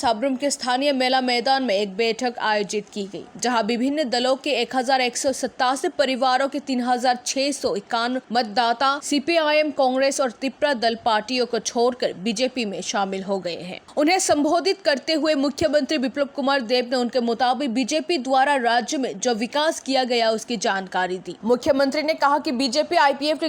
साब्रुम के स्थानीय मेला मैदान में एक बैठक आयोजित की गई, जहां विभिन्न दलों के 1187 परिवारों के 3651 मतदाता सीपीआईएम, कांग्रेस और त्रिपुरा दल पार्टियों को छोड़कर बीजेपी में शामिल हो गए हैं। उन्हें संबोधित करते हुए मुख्यमंत्री बिप्लब कुमार देब ने उनके मुताबिक बीजेपी द्वारा राज्य में जो विकास किया गया उसकी जानकारी दी। मुख्यमंत्री ने कहा कि बीजेपी आईपीएफ की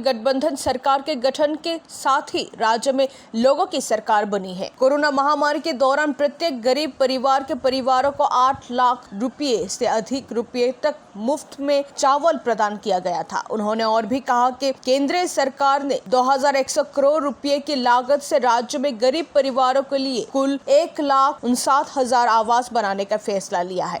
गठबंधन सरकार के गठन के साथ ही राज्य में लोगों की सरकार बनी है। कोरोना महामारी के दौरान प्रत्येक गरीब परिवार के परिवारों को 8 लाख रुपए से अधिक रुपए तक मुफ्त में चावल प्रदान किया गया था। उन्होंने और भी कहा कि केंद्र सरकार ने 2100 करोड़ रुपए की लागत से राज्य में गरीब परिवारों के लिए कुल 1,59,000 आवास बनाने का फैसला लिया है।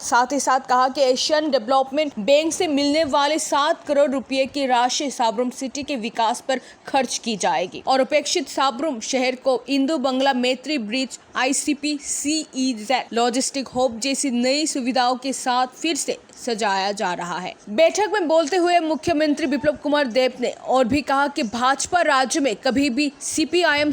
साथ ही साथ कहा कि एशियन डेवलपमेंट बैंक से मिलने वाले 7 करोड़ रुपए की राशि साब्रुम सिटी के विकास पर खर्च की जाएगी और उपेक्षित साब्रुम शहर को इंडो बंगला मैत्री bridge, ICP, CEZ, logistic hub जैसी नई सुविधाओं के साथ फिर से सजाया जा रहा है। बैठक में बोलते हुए मुख्यमंत्री बिप्लब कुमार देब ने और भी कहा कि भाजपा राज्य में कभी भी CPIM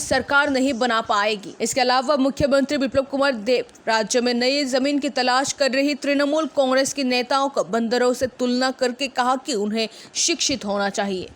सरकार नहीं बना पाएगी। इसके अलावा मुख्यमंत्री बिप्लब कुमार देब राज्य में नई जमीन की तलाश कर रही तृणमूल कांग्रेस के नेताओं को बंदरों से तुलना करके कहा कि उन्हें शिक्षित होना चाहिए।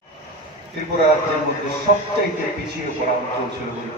त्रिपुरा राज्यের মধ্যে সবচেয়ে পিছিয়ে পড়া অঞ্চল ছিল।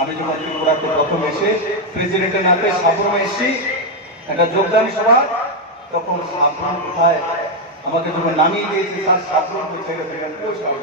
আমি যখন ত্রিপুরাতে প্রথম এসে প্রেসিডেন্টের নাতে সাবরুমে এসেছি একটা যোগদান সভা, তখন সাবরুম কোথায় আমাকে যখন নামিয়ে দিয়েছে তার সাবরুম থেকে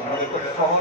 আমাদের শহর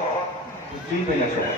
বুঝতেই পেয়ে না।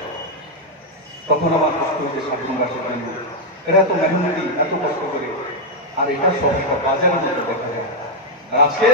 তখন আমার কষ্ট হয়েছে সাবরুমবাসীর জন্য, এরা তো মেহনতি, এত কষ্ট করে, আর এটা সব বাজারের মধ্যে দেখা যায়। আর আজকে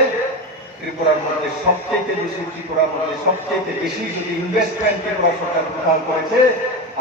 ত্রিপুরার মধ্যে সবচেয়ে বেশি যদি ইনভেস্টমেন্ট ত্রিপুরা সরকার কোথাও করেছে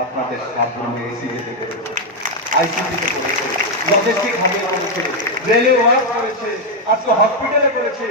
আপনাদের সাবরুমে এসিতে করেছে, ICP-তে করেছে, লজিস্টিক হাবে করেছে, রেলওয়ে ওয়ার্ক করেছে, আজকে হসপিটালে করেছে।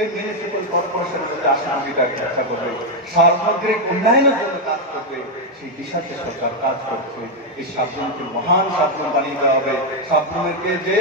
এই মিউনিসিপ্যাল কর্পোরেশনের মধ্যে 80 কোটি টাকা খরচা করবে, সার্বত্রিক উন্নয়নের জন্য কাজ করবে, সেই দিশাতে সরকার কাজ করছে। এই সাবরুমকে মহান সাবরুম বানিয়ে দেওয়া হবে। সাবরুমকে যে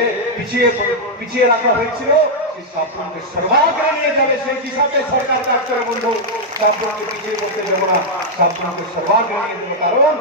পিছিয়ে রাখা হয়েছিল সেই সাবরুমকে সর্বাগ্রে নিয়ে যাবে, সেই দিশাতে সরকার কাজ করে। বন্ধু, সাবরুমকে পিছিয়ে বলতে দেবো না, সাবরুমকে সর্বাগ্রে নিয়ে দেবো। কারণ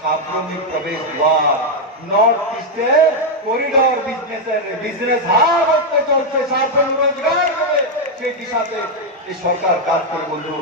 সাবরুমের প্রবেশ দ্বার নর্থ ইস্টে করিডোর বিজনেস হাব হতে চলছে, সাবরুম রোজগার হবে, সেই দিশাতে এই সরকার কাজ করে। বন্ধু,